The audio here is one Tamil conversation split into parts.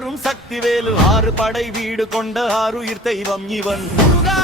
தரும் சக்தி வேலு. 6 படை வீடு கொண்ட ஆருயிர் தெய்வம் இவன். முருகா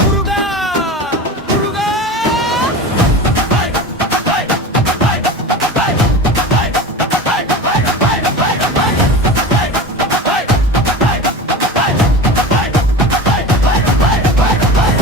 முருகா முருகா.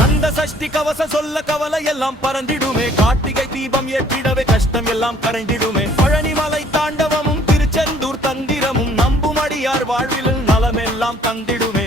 அந்த சஷ்டி கவச சொல்ல கவலை எல்லாம் பறந்திடுமே. கார்த்திகை தீபம் ஏற்றிடவே கஷ்டம் எல்லாம் கரைந்திடுமே. பழனிமலை தாண்டவமும் திருச்செந்தூர் தந்திரமும் நம்பும் அடியார் வாழ்வில் நலமெல்லாம் தந்திடுமே.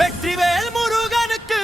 வெற்றிவேல் முருகனுக்கு,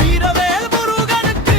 வீரவேல் முருகனுக்கு.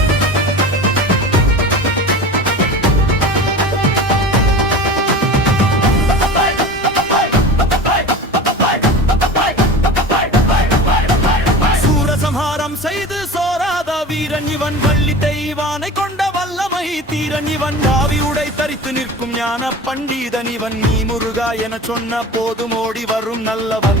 சூரசம்ஹாரம் செய்து சோராத வீரன் இவன். வள்ளி தெய்வானை கொண்ட வல்லமை தீரன் இவன். ஆவி உடை தரித்து நிற்கும் ஞான பண்டிதன் இவன். நீ முருகா என சொன்ன போதும் ஓடி வரும் நல்லவன்.